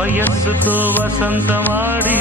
వయస్సుతో వసంతమాడి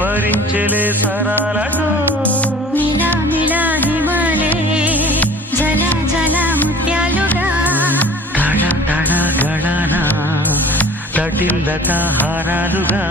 వరించెలే సరాలతో మిలా మిలా హిమాలే జల జల ముత్యాలుగా తడ తడ గడన తటిల్లత హారాలుగా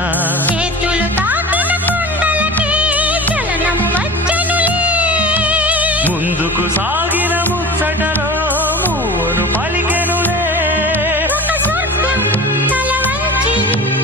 చేతులు తాకిన కుండలకే చలనం వచ్చనులే ముందుకు సాగిన ముచ్చటలో మూవను పలికెనులే ఒక స్వర్గం తల వంచి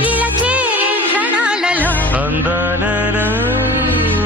ఇలా చేరే క్షణాలలో అందాలలో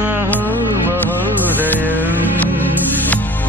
అహో మహోదయం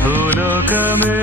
భూలోకమే